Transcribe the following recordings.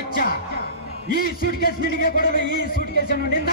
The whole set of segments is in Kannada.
ಬಚ್ಚ. ಈ ಸೂಟ್ ಕೇಸ್ ನಿನಗೆ ಕೊಡಲು ಈ ಸೂಟ್ ಕೇಸನ್ನು ನಿಂದ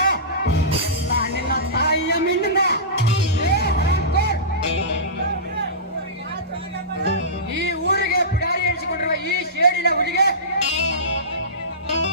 ನಿನ್ನ ತಾಯಿಯ ಮಿಂಡಿನ ಈ ಊರಿಗೆ ಪಿಡಾರಿ ಎಣಿಸಿಕೊಂಡಿರುವ ಈ ಶೇಡಿನ ಹುಲಿಗೆ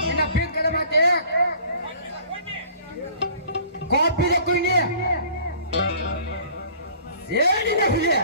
ನಿನ್ನ ಬಿಂಕದ ಮಾತೆ ಕಾಪಿದ ಕುಯ್ನಿ ಶೇಡಿನ ಹುಲಿ.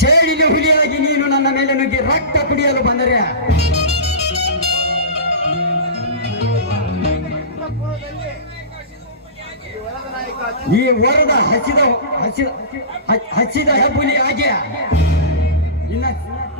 ಶೇಡಿನ ಹುಲಿಯಾಗಿ ನೀನು ನನ್ನ ಮೇಲೆ ನುಗ್ಗಿ ರಕ್ತ ಕುಡಿಯಲು ಬಂದರೆ ಈ ವರದ ಹಚ್ಚಿದ ಹೆಬ್ಬುಲಿ ಆಗಿ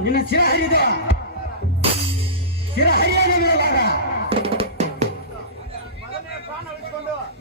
ನಿನ್ನ ಶಿರ ಹರಿದ ಶಿರ ಹರಿಯಾದ ಮೇಲಾರ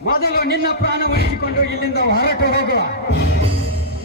ಮೊದಲು ನಿನ್ನ ಪ್ರಾಣ ಉಳಿಸಿಕೊಂಡು ಇಲ್ಲಿಂದ ಹೊರಟು ಹೋಗುವ.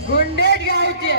ಗುಂಡೇಟ್ಗೆ ಆಗುತ್ತೆ.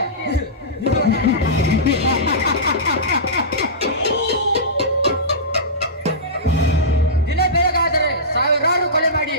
ದಿನ ಬೆಳಗಾದರೆ ಸಾವಿರಾರು ಕೊಲೆ ಮಾಡಿ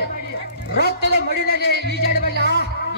ರಕ್ತದ ಮಡಿನಲ್ಲಿ ಈಜಾಡಬಲ್ಲ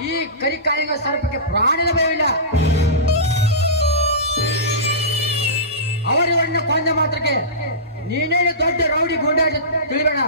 ಈ ಕರಿಕಾಲಿಂಗ ಸರ್ಪಕ್ಕೆ ಪ್ರಾಣದ ಭಯವಿಲ್ಲ. ಅವರಿವರನ್ನು ಕೊಂದ ಮಾತ್ರಕ್ಕೆ ನೀನೇನು ದೊಡ್ಡ ರೌಡಿ ಗೂಂಡ ತಿಳಿಬೇಡ.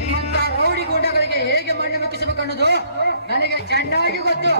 ನಿಮ್ಮಂತ ರೌಡಿ ಗೂಂಡಗಳಿಗೆ ಹೇಗೆ ಮಣ್ಣು ಮುಕ್ಕಿಸಬೇಕು ಅನ್ನೋದು ನನಗೆ ಚೆನ್ನಾಗಿ ಗೊತ್ತು.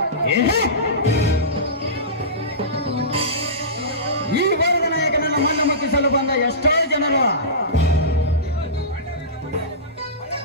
ಈ ವರದ ನಾಯಕನನ್ನು ಮಣ್ಣು ಮುಕ್ಕಿಸಲು ಬಂದ ಎಷ್ಟೋ ಜನರು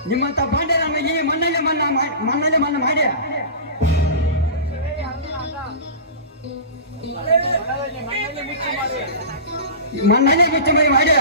ನಿಮ್ಮಂತ ಬಂಡೆಯನ್ನು ಈ ಮಣ್ಣಲ್ಲಿ ಮಣ್ಣು ಮಾಡಿ ಮಣ್ಣಲ್ಲಿ ಮುಚ್ಚಿ ಮಾಡಿ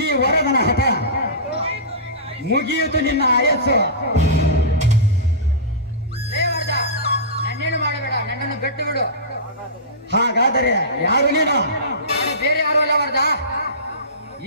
ಈ ವರದನ ಹಠ ಮುಗಿಯಿತು ನಿನ್ನ ಆಯಸ್ಸು. ನನ್ನೇನು ಮಾಡಬೇಡ, ನನ್ನನ್ನು ಬಿಟ್ಟು ಬಿಡು. ಹಾಗಾದರೆ ಯಾರು ನೀನು? ನಾನು ಬೇರೆ ಯಾರು ಅಲ್ಲ ವರ್ದ,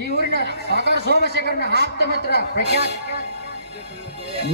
ಈ ಊರಿನ ಸಾಕಾರ ಸೋಮಶೇಖರನ ಆಪ್ತ ಮಿತ್ರ ಪ್ರಖ್ಯಾತ್.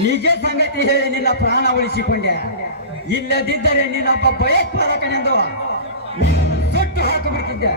ನಿಜ ಸಂಗತಿ ಹೇಳಿ ನಿನ್ನ ಪ್ರಾಣ ಉಳಿಸಿಕೊಂಡೆ. ಇಲ್ಲದಿದ್ದರೆ ನೀನೊಬ್ಬ ಭಯೋತ್ಪಾದಕನೆಂದು ಸುಟ್ಟು ಹಾಕಿಬಿಡ್ತಿದ್ದೆ.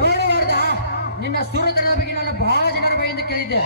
ನೋಡುವಾರ್ದ ನಿನ್ನ ಸುರತನದ ಬಗ್ಗೆ ನಾನು ಬಹಳ ಜನರ ಬಗೆಯಿಂದ ಕೇಳಿದ್ದೆ.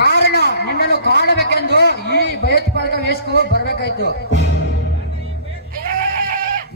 ಕಾರಣ ನಿನ್ನನ್ನು ಕಾಣಬೇಕೆಂದು ಈ ಭಯೋತ್ಪಾದಕ ವೇಷಕ್ಕೂ ಬರಬೇಕಾಯ್ತು.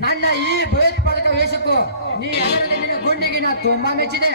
ನನ್ನ ಈ ಭಯೋತ್ಪಾದಕ ವೇಷಕ್ಕೂ ನೀ ಅದರಲ್ಲಿ ನಿನ್ನ ಗುಂಡಿಗೆ ನಾ ತುಂಬಾ ಮೆಚ್ಚಿದೆ.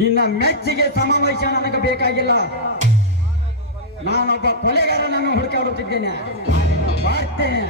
ನಿನ್ನ ಮೆಚ್ಚಿಗೆ ಸಮಾವೇಶ ನನಗೆ ಬೇಕಾಗಿಲ್ಲ. ನಾನೊಬ್ಬ ಕೊಲೆಗಾರನನ್ನು ಹುಡುಕಾಡುತ್ತಿದ್ದೇನೆ. ಬರ್ತೇನೆ.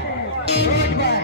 Good bye.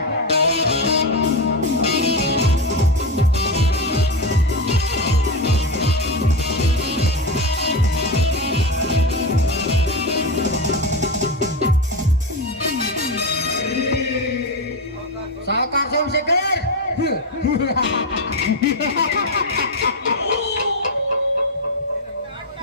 ಸಾಕಾರ ಸೋಮಶೇಖರ್,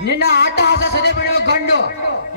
ನಿನ್ನ ಅಟ್ಟಹಾಸ ಸದೆ ಬಿಡುವ ಗಂಡು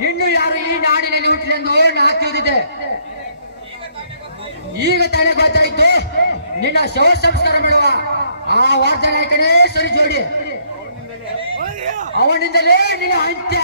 ಇನ್ನು ಯಾರು ಈ ನಾಡಿನಲ್ಲಿ ಹುಟ್ಟಿಲೆಂದು ನಾ ತಿಳಿದಿದೆ. ಈಗ ತಾನೇ ಗೊತ್ತಾಯ್ತು ನಿನ್ನ ಶವ ಸಂಸ್ಕಾರ ಮಾಡುವ ಆ ವಾರ್ತಾ ನಾಯಕನೇ ಸರಿ ಜೋಡಿ. ಅವನಿಂದಲೇ ನಿನ್ನ ಅಂತ್ಯ.